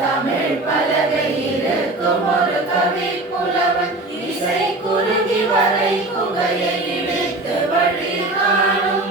தமிழ் பலகை இருக்கும் ஒரு கவி புலவன் இசை குறுகி வரை குகையை இழுத்து வழி காணும்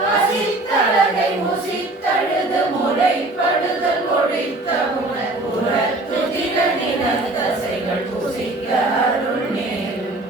பசித்தழகை முசித்தழுது முறைப்படுதல் ஒழித்த உணர்த்துதிர நிலத்தசைகள் புசிக்க அருள் நேரும்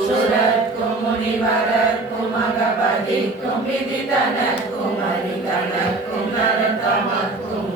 சுரர்க்கும் முனிவரர்க்கும் மகபதிக்கும் விதி தனக்கும் அறிதனக்கும் நரதமக்கும்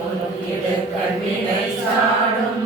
வினை சாடும்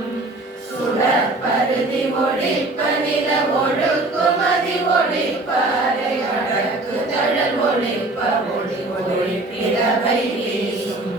சுடற்பருதி ஒழிப்ப நில ஒழுக்குமதி ஒழிப்ப அரை அடக்கு தழல் ஒழிப்ப ஒளி ஒழிப்பிறவை வீசும்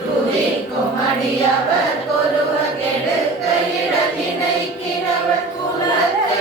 துதிக்கும் அடியவர் கொருவ கெடுக்க இட நினைக்கிறவர் குலத்தை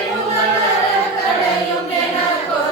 களையும் என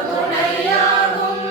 துணையாகும்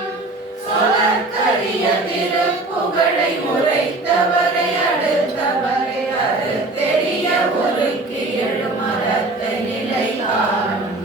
சொலற்கரிய திருப்புகழை உரைத்தவரை அடுத்தவரை அது தெரிய ஒருக்கி எழுமரத்தை நிலை காணும்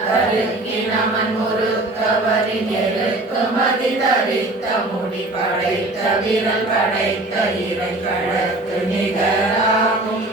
கருக்கி நமன் ஒருத்தவரின் எழுக்கு மதி தரித்த முடி படைத்த விரல் படைத்த இறை கழக்கு நிகராகும்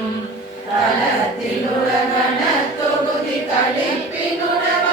தலத்தில் உலகன தொகுதி கழிப்பினுணவழைப்பதென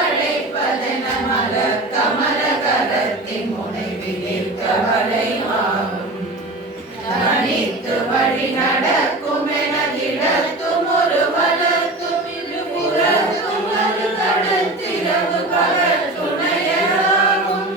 மலர் கமல கரத்தின் முனைவில் கவலை ஆகும் தனித்து வழி நடக்கும் என இடத்தும் ஒரு வளர்த்தும் புறத்தும் ஒரு கடத்திரவு பகல் துணையாகும்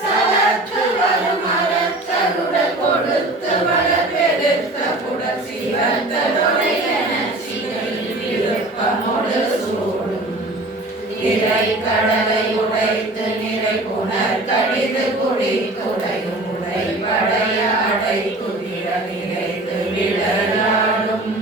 சலத்து வரும் அறத்தருடல் கொடுத்து வளர் பெருத்த புடல் சிவத்தருடைய விருப்பமோடு சூடும் இறை கடலை உடைத்து நிறை புனர் கடிது குடி துடையும் உடை படைய அடை குதிர நிறைத்து விளையாடும்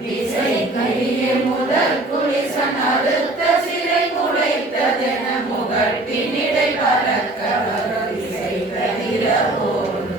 விசை கையே முதல் குளிசன் அறுத்த சிறை முளைத்ததென முகட்டினிடை பறக்க வரும் இசை தவிர போடும்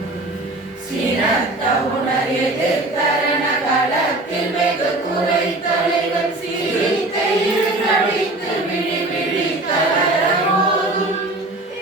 சினத்த உணர் எதிர்த்தரண களத்தில் வெகு குறை தலைவன் சீரித்தையில் கடித்து விழி விழி தளர போதும்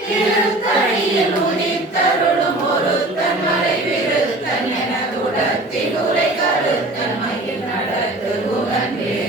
திருத்தணியில் உதித்தருளும் ஒருத்தன் மறை விருத்தன் என துடத்தில் உரை கருத்தன் மயில் நடத்து குகன்றே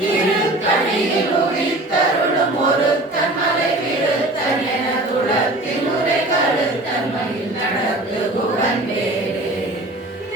திருத்தணியில் உதித்தருளும் ஒருத்தன் மறை விருத்தன் என துடத்தில் உரை கருத்தன் மயில் நடத்து குகன்றே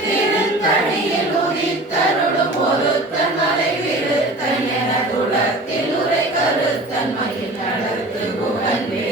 திருத்தணியில் உதித்தருளும் ஒருத்தன் மலை விருத்தன் என துளத்தில் உரை கருத்தன் மயில் நடத்து குகன்றே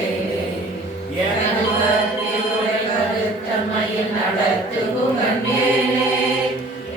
எனதுலத்தில் உரை கருத்தன் மயில் நடத்து குகன்றே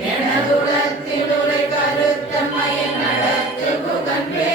எனதுலத்தில் உரை கருத்தன் மயில் நடத்து குகன்றே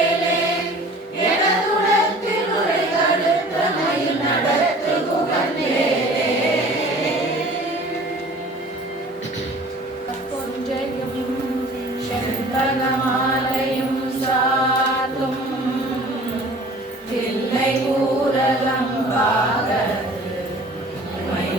எனதுலத்தில் உரை கருத்தன் மயில் நடத்து குகன்றே செண்பகமாலையும் சாத்தும் தில்லை ஊரலம்பாக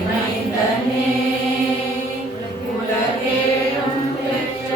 மைந்தனே உலகேழும் பெற்ற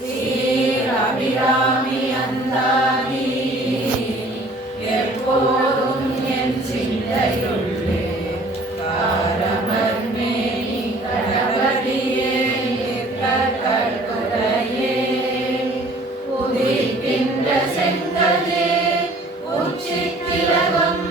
சீர் அபிராமி அந்தாதி எப்போதும் என் சிந்தையுள்ளே காரமர் மேனி கடவடியே கற்குறையே உதிக்கின்ற செங்கலே உச்சித்திலகம்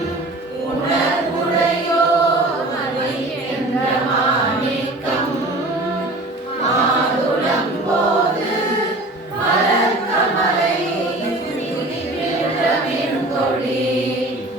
உணர்வுடையோ மதிக்கின்ற மாணிக்கம் மாதுளம் போது மலர் கமலை கொடி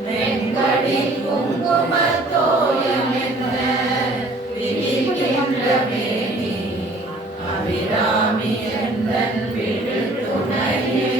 வெண்கடி குங்குமத்தோயம் என்ன விரிக்கின்ற மேனி அபிராமி எந்தன் விழு துணையே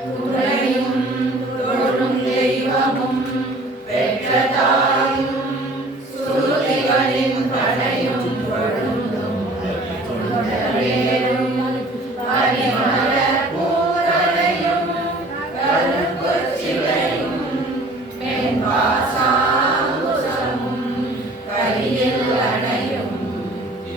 துறையும் தொழும்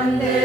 வந்து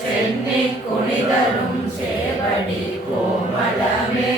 சென்னி குனிதரும் சேவடி கோமளமே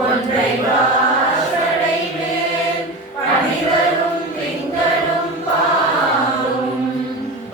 ஒன்றை வாசடை மேல் பணிதரும் திங்களும் பாரும்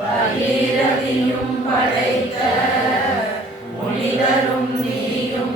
பகீரதியும் படைத்த முனிதரும் நீயும்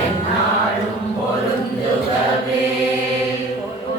என்னாலும் பொருந்துகவே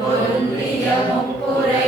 பொருந்திய முப்புரை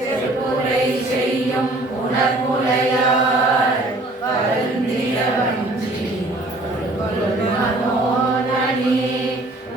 செப்புரை செய்யும் புனர்முலையார் வருந்திய வஞ்சி மனோனி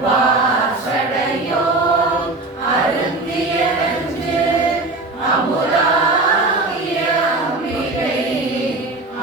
வாசடையோ அருந்திய நெஞ்சு அமுதாகிய அம்பிகை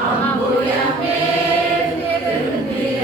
அம்புயமே திருந்திய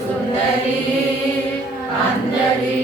சுந்தரி அந்தரி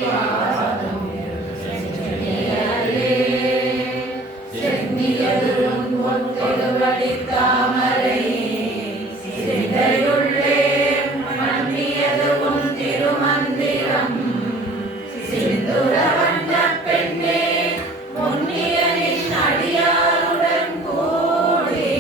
சென்னியதும் பொற்கொடுவடி தாமரை சிந்தையுள்ளே மன்னியது உன் திருமந்திரம் சிந்துர வண்ண பெண்ணே முன்னியனின் அடியாருடன் கூடி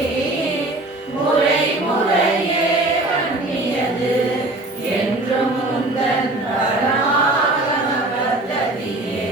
முறை முறையே பண்ணியது என்றும் உந்தன் பராகம பத்ததியே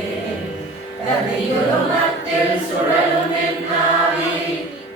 ததையுருமத்தில் சுழலும் என்னாவி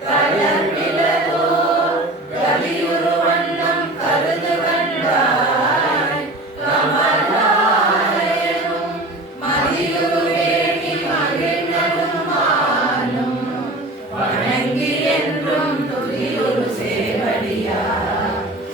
கலர்விலதோ கலியுரு வண்ணம் கருது கண்டாய் கமலாலயனும் மதியுரு வேணி மகிழ்ந்தனும் மானும் வணங்கி என்றும் துதியுரு சேவடியா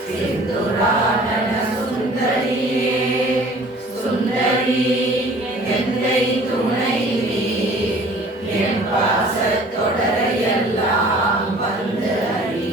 சிந்துரானன சுந்தரியே சுந்தரி எந்தை துணைவி என் பாசத்தொடரையெல்லாம் வந்து அறி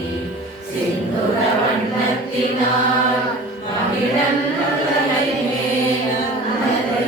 சிந்துர வண்ணத்தினால் மகிழன் தலை மேலதை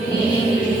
நீரி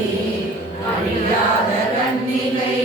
அழியாத கண்ணிலை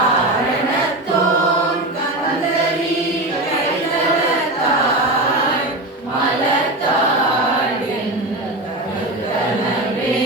ஆரணத்தோன் கந்தரி கைதலத்தாய் மலர்த்தாள் என் கருத்தனவே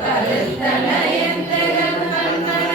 கருத்தன எந்தகன் கண்ணன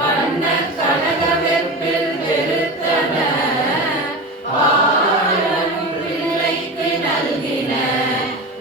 வண்ண கனக வெப்பில் வெறுத்தன பாலும் பிள்ளைக்கு நல்கின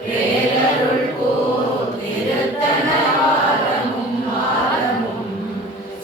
பேரருள் போர் திருத்தன ஆரமும் ஆரமும்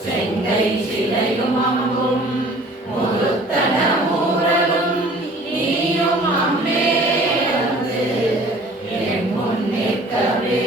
செங்கை சிலையும் அம்பும் முருத்தன மூரலும் நீயும் அம்மே வந்து என் முன் நிற்கவே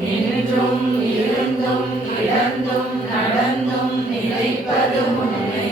நின்றும் இருந்தும் கிடந்தும் நடந்தும் நினைப்பது உன்னை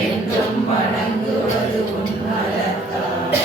என்றும் வணங்குவது உன் மலத்தால்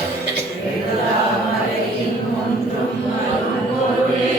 எழுதாமறையின் ஒன்றும் அருள்பொருளே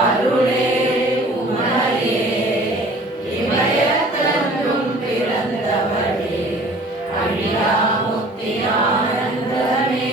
அருளே உமையே இமயத்தன்றும் பிறந்தவளே அழியாமுத்தி ஆனந்தமே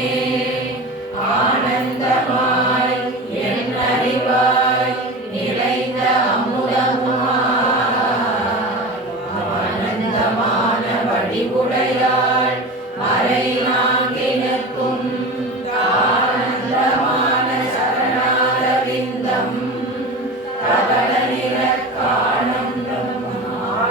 ஆனந்தமாய் என் அறிவாய் நிறைந்த அமுதமாய்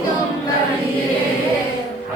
அளிக்கும் கனியே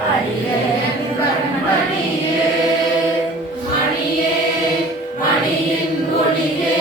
அடியேன் கண்மணியே மணியே மணியின் ஒளியே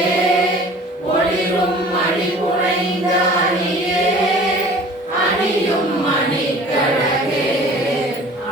ஒளிரும் மணி புனைந்த அணியே அணியும் மணிக்கழகே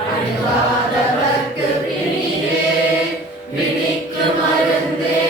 அணுகாதவர்க்கு பிணியே பிணிக்கு மருந்தே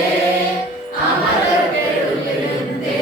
அமரர் பெருவிருந்தே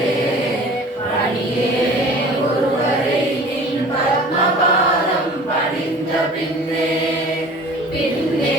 பணியே ஒருவரை நின் பத்மபாதம் பணிந்த பின்னே பின்னே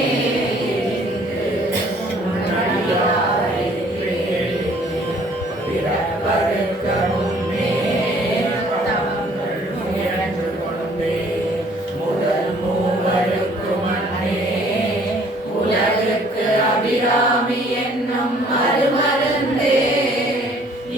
அபிராமி என்னும் மறுமருந்தே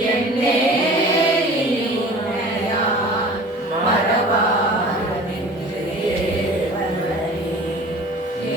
என்னே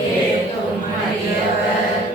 ஏத்தும் அடியவர்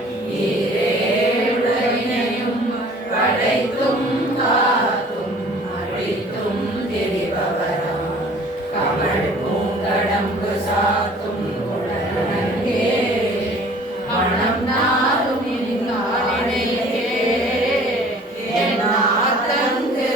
ஈரேழையும் படைத்தும் காத்தும் அழித்தும் திரிபவராம் கமழ் பூங்கடம்பு சாத்தும் குணங்கே மனம் நாளும் இன்னாரினையே என் நாத்தங்கு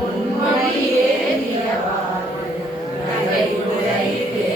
உன்மொழியே நிலவாறு நகை உரைத்தே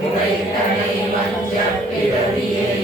உரைத்தனை வஞ்சப் பிறவியை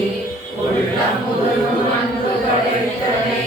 உள்ளமுறும் அன்பு கடைத்தனை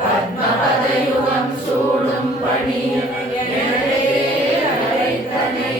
பத்மபதயுகம் சூடும் பணி எனவே அழைத்தனை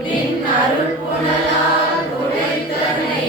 நின் அருள் புனலால் உரைத்தனை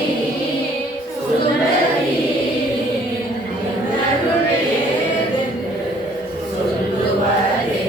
சுந்தரி சொல்லுவரே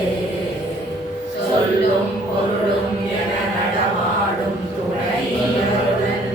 சொல்லும் பொருளும் என நடமாடும் துணையுடன்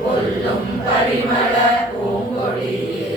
கொல்லும் பரிமள பூங்கொடியே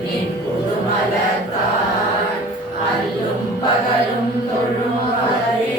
நின் புதுமலத்தால் அல்லும் பகலும் தொழுமவரே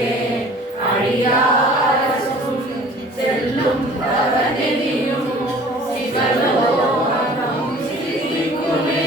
அழியாரசும் செல்லும் பவனெதியும் சிவலோகம் சித்திக்குமே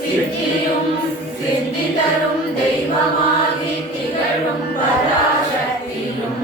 சித்தியும் சித்தி தரும் தெய்வமாகி திகழும் பராசக்தியும்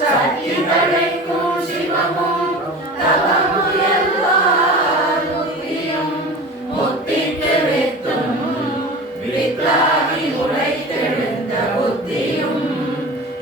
சக்தி தழைக்கும் சிவமும் தவமுயல்வார் முத்தியும் முத்திக்கு வித்தும் வித்தாகி உரைத்தெழுந்த புத்தியும்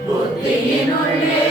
புத்தியினுள்ளே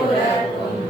உறக்கும்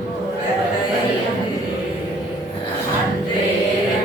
அன்றே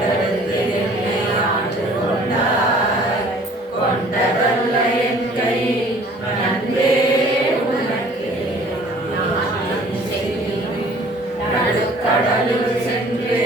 தடுத்திருந்தே ஆண்டு கொண்டாய் கொண்டதல்ல என் கை நன்றே உனக்கே நான் செய்யும் நடுக்கடலில் சென்றே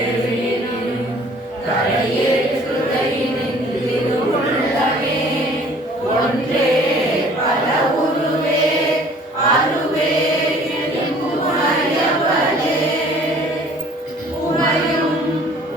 கரையேற்றுகை நின்றிருள்ளமே ஒன்றே பல உருவே அருவே உமையவளே உமையும்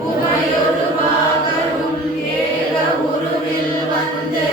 உமையொரு பாகரும் ஏக உருவில் வந்து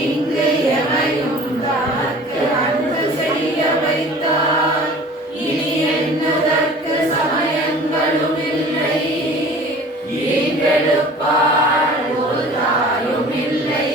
இங்கு எமையும் தமக்கு அன்பு செய்ய வைத்தார் இனி என்னதற்கு சமயங்களும் இல்லை ஈன்றெடுப்பாள் ஒரு தாயும் இல்லை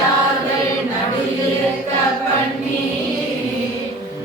அடியார்கள் நடு இருக்க பண்ணி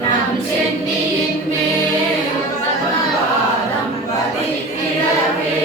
நம் சென்னியின் மேல் பாதம் பதித்திடவே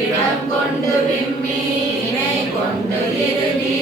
இடம் கொண்டு விம்மி இணை கொண்டு இறுதி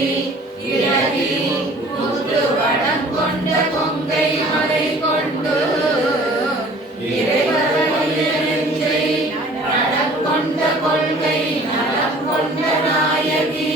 இறகி முத்து வடம் கொண்ட கொங்கை மலை கொண்டு கொண்ட கொள்கை நலம் கொண்ட நாயகி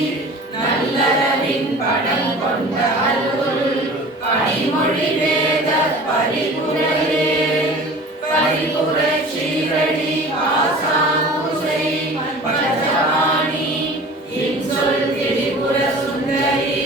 நல்லறவின் படம் கொண்ட அருள் பணிமொழி வேத பரிபுரையே பரிபுர சீரடி பாசாமுசை பஜவாணி இன்சொல் திரிபுர சுந்தரி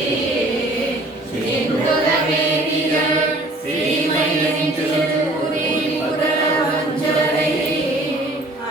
சிந்துர வேதிகள் சீமையின் புரிபுர வஞ்சரை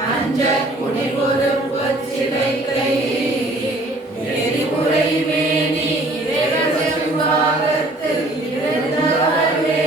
அஞ்ச குடிபொறுப்பு சிலைக்கை எரிபுரை வேணி இரகசிவாகத்து இருந்தவளே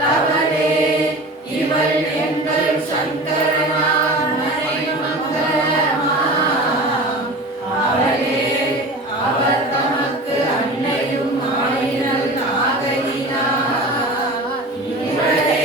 தவளே இவள் எங்கள் சங்கரனார் மனைமங்கலமா அவளே அவர் தமக்கு அன்னையும் ஆயினல் நாகரினா இவளே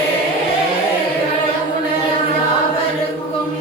யாவருக்கும்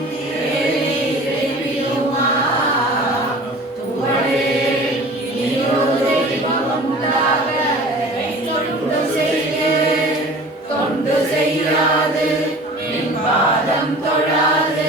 தொண்டு செய்யாது நின் பாதம் தொழாது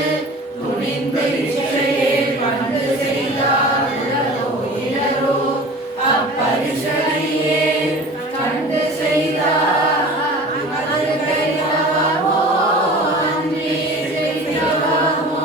துணிந்து இச்சையே பண்டு செய்தாரோ இளரோ அப்பரிசனையே கண்டு செய்தார் அது கையாவோ அன்றி செய்யாமோ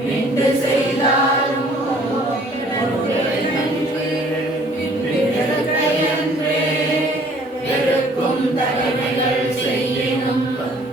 மிண்டு செய்தாலும் வெறுக்கும் தலைமைகள் செய்யினும்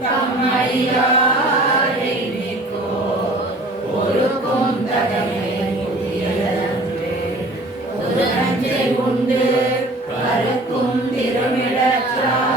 தம்மையாரை நீக்கோ ஒருக்கும் தலைமை புதியதன்றே ஒரு நஞ்சை உண்டு கருக்கும் திருமிடற்றார்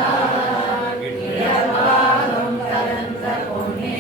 இடபாகம் கலந்த பொன்னே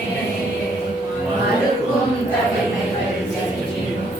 மறுக்கும் தலைமைகள் செய்யினும்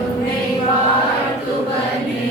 உன்னை வாழ்த்துவனே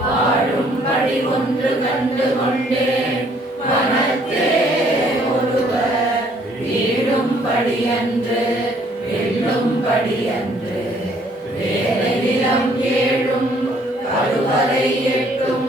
வாழும்படி ஒன்று கண்டு கொண்டேன் மனத்தே ஒருவர் வீழும்படி அன்று வெல்லும்படி அன்று வேலையிலம் ஏழும் கருவறை எட்டும்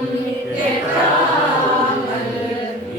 எட்டாமல்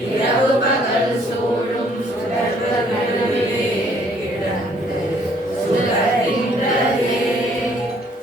இரவு பகல் சூழும் சுடர்கள் நடுவே கிடந்து சுடரின்றதே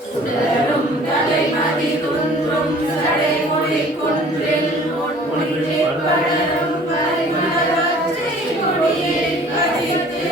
சுடரும் தலைமதி துன்றும் சடைமொழி குன்றில் முன்னில் படரும் பரிமளத்தை கொடியை கதித்து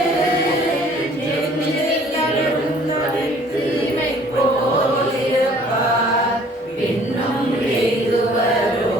நெஞ்சில் அழுந்தொழித்து இமை போல் இருப்பார் பின்னும் எய்துவரோ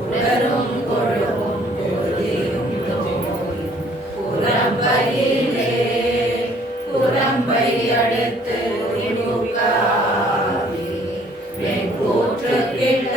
உடரும் கொழுவும் பொருளியும் நோய் புறம்பையிலே புறம்பை அடுத்து உரிமுகாவி வெண்கூற்று கிட்ட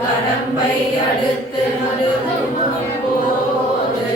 வரம்பை அடுத்து நொறுகும் போது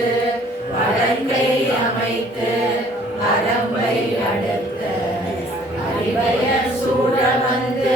வடங்கை அமைத்து வரம்பை அடுத்த அறிவய சூழ வந்து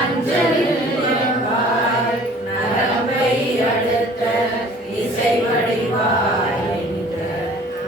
அஞ்சலில் என்பாய் நரம்பை அடுத்த இசை வடிவாய் என்ற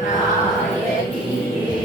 நாயகியே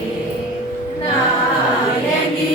நாயகி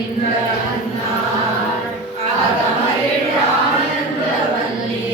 நின்ற அந்நாள் அகமருள் ஆனந்தவல்லி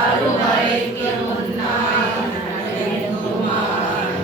அருமறைக்கு முன்னாய் நடக்குமாய்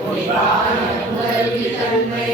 ஒளிவான புகழ்வி தன்மை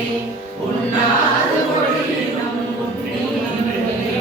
உண்ணாது மொழியினும் உன்னியும்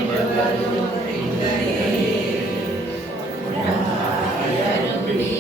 வேண்டுவதும் அரும்பி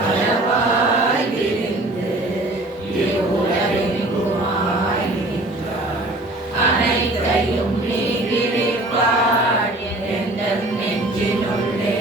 அளவாய் விரிந்து இவ்வுலகெங்குமாய் நின்றாள். அனைத்தையும் நீதிரிப்பாள் எந்தன் நெஞ்சினுள்ளே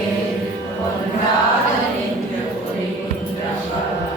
ஒன்றாக நின்று புரிகின்றவள்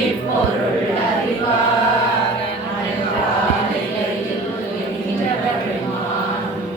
இப்பொருள் அறிவார் அன்றாட நிலையில் நின்றவருமானும்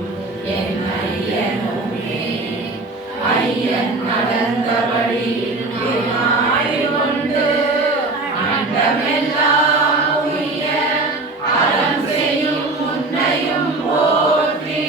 என் ஐயனுமே. ஐயன் நடந்தபடியில் நாடி கொண்டு அண்டமெல்லாம் உய்ய அறம் செய்யும் உன்னையும் போற்றி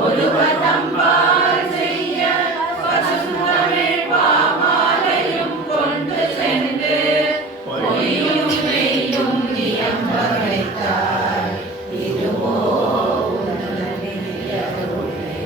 ஒருவதம்பால் செய்ய பசுந்தமிழ் பாமாலையும் கொண்டு சென்று பொய்யும் மெய்யும் இயம்ப வைத்தாய். இதுவோ உன்னதனிய பொருளே.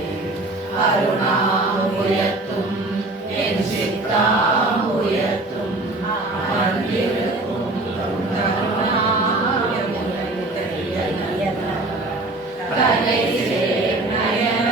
அருணாம் உயர்த்தும் என் சித்தாம் உயர்த்தும் அமர்ந்திருக்கும் கலை சேர் நயன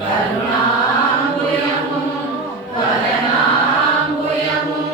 கருணாம்புயமும் கரணாம்புயமும்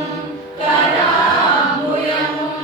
கராம்புயமும்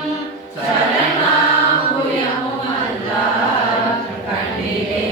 சரணாம்புயமும் அல்லால் கண்டிலே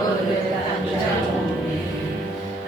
ஒரு தஞ்சமுமே.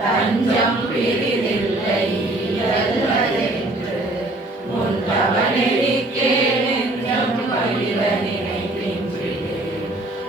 தஞ்சம் பிரிதில்லை அல்லதென்று முன்பவனெறிக்கே நெஞ்சம் பழிவ நினைக்கின்றே.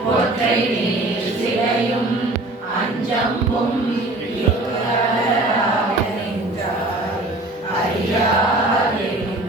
ஒற்றை நீர் சிலையும் அஞ்சம்பும் இக்கராக நின்றாய். அறியாரெனும்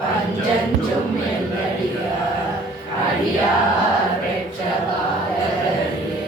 பஞ்சஞ்சும் என்றடியார் அடியார் பெற்ற பாரதரே.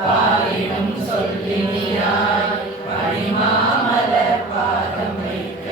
பாரினும் சொல்லினியாய் பணிமாமலர் பாதம் வைக்க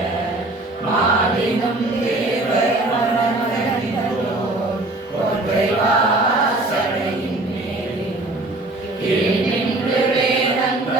மாலினும் தேவர் மனமகனின்றோர் ஒற்றை வாசடையின் மேலினும் கீழ் நின்று வேதங்கள்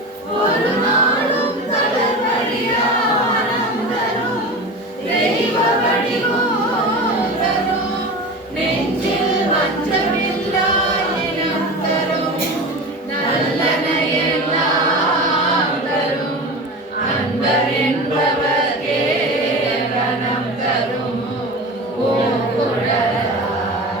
குழலார்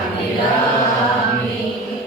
அகிலாமி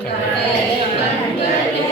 கடை கண்களே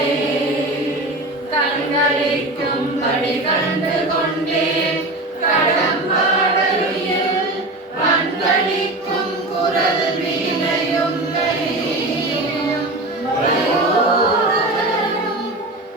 கண்களிக்கும்படி கண்டு கொண்டேன் கடம்பாடலுயில் கண்களிக்கும் குரல் வீணையும்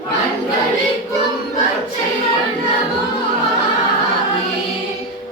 மண்களிக்கும் பச்சை வண்ணமுமாகி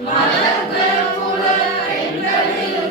மலர்கள் புல பெண்களில்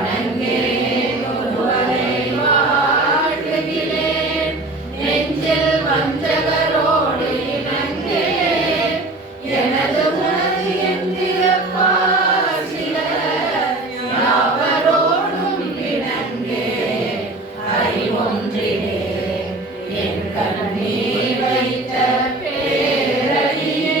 கண்ணீர் வைத்த பேரடியே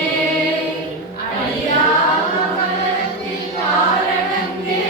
அடியாமலத்தில் காரணங்கே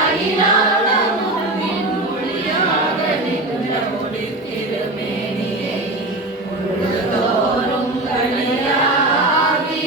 அகிலாண்டமும் மின் ஒளியாக நின்ற ஒளி திருமேனியை முழுதோறும் கனியாகி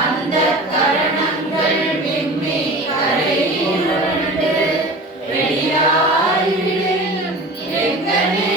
அந்த கரணங்கள் விம்மி கரையுண்டு வெளியாய் விடும் எங்கனே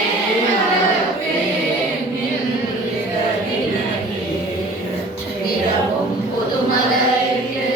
இரவும் புதுமலைக்கு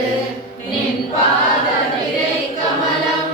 நின் பாத விரை கமலம்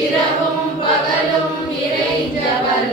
இரவும் பகலும் இறைஞ்சவல்லார்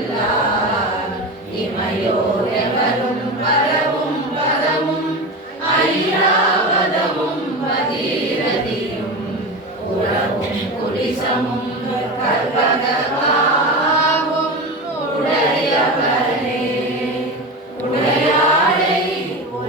இமையோர் எவரும் பரவும் பதமும் ஐராவதமும் பதீரதியும் உறவும் குலிசமும் கற்பகமாவும் உடையவரே உடையாளை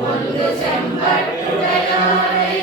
ஒன்று செம்பட்டுடையாளை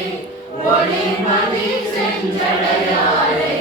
ஒளிமதி செஞ்சடையாளை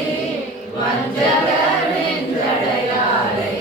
வஞ்சகரென்றடையாளை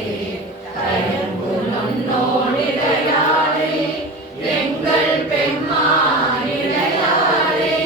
தயங்கு நுண்ணோடிடையாளை எங்கள் பெம்மானிடையாளை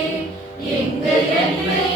இங்கு என்னை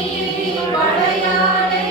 படையாளை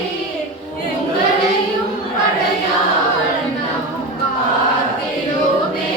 உங்களையும் படையாளம் காத்திலுமே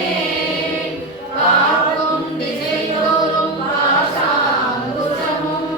காக்கும் திசையோரும் பாசாங்குசமும்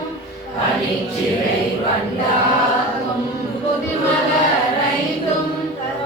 பனிச்சிறை வண்டாகும் புதிமலரைந்தும்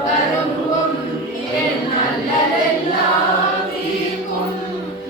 கரும்பும் என் நல்லதெல்லாம் தீர்க்கும்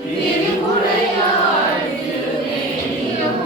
திரிபுரையாள் திருமேனியும்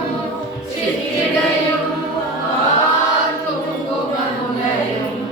சிற்றிடையும் ஆர்க்கும் குமமுலையும்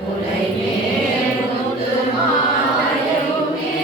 முலைமேலுந்து மாலையுமே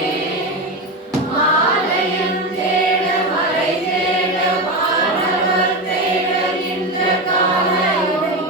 மாலையன் தேட மறை தேட வானவர் தேடுகின்ற காலையும்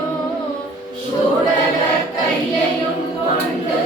சூடக கையையும் கொண்டு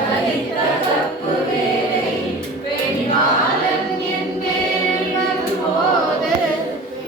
கரித்த கப்பு வேலை பெண்மாலன் என்மேல் வரும்போது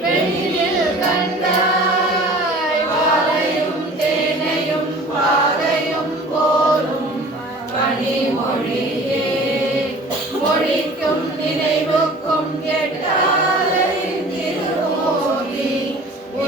வெளியில் கண்டாய் வாலையும் தேனையும் பாதையும் போலும் பனிமொழியே மொழிக்கும் நினைவுக்கும் கெட்டாலை திருமோதி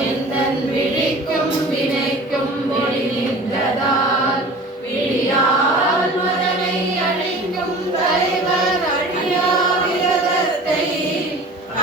எந்தன் விழிக்கும் வினைக்கும் விழிந்ததால் விழியால் மதனை அழிக்கும் தலைவர் அழியா விரதத்தை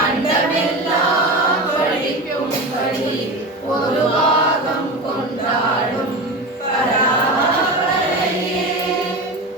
அண்டமெல்லாம் பழிக்கும்படி ஒரு பாகம் கொண்டாடும் பராபரையே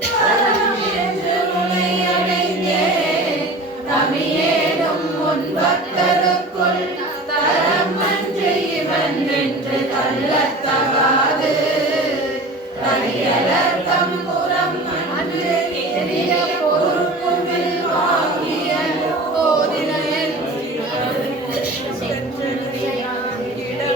பரம் என்று உனை அடைந்தேன் தமியேனும் உன் பக்தருக்குள் தரம் அன்று இவன் என்று தள்ளத்தகாது தனியலர் தம்புரம் அன்று எரிய பொறுப்புமில் வாங்கிய போதினையன்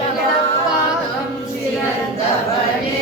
இடப்பாகம் சிறந்தவனே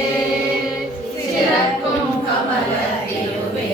சிறக்கும் கமல திருவே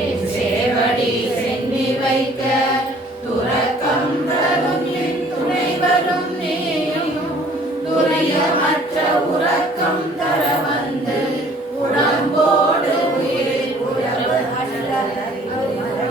என் சேவடி சென்னி வைக்க துறக்கம் தரும் என் துணைவரும் நீயும் துரியமற்ற உறக்கம் தர வந்து உடம்போடு உயிர் உறவு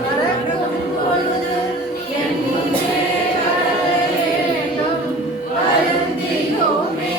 மறக்கும் பொழுது என் முன்னே வர வேண்டும் வருந்தியுமே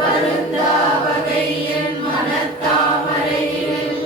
வருந்தா வகை என் மனத்தாமரையில்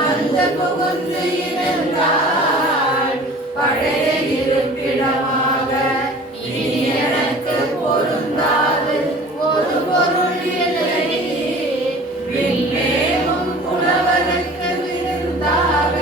வந்து புகுந்து இருந்தாள் பழைய இருப்பிடமாக இனி எனக்கு பொருந்தாது ஒரு பொருள் இல்லை விண்ணேமும் புலவனுக்கு விருந்தாக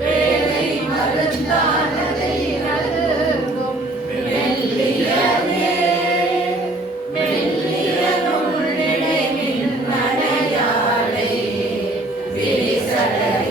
வேலை மருந்தானதை நல்கும் மெல்லியனே மெல்லிய நுண்ணிடை மின்னடையாளை விரிசடை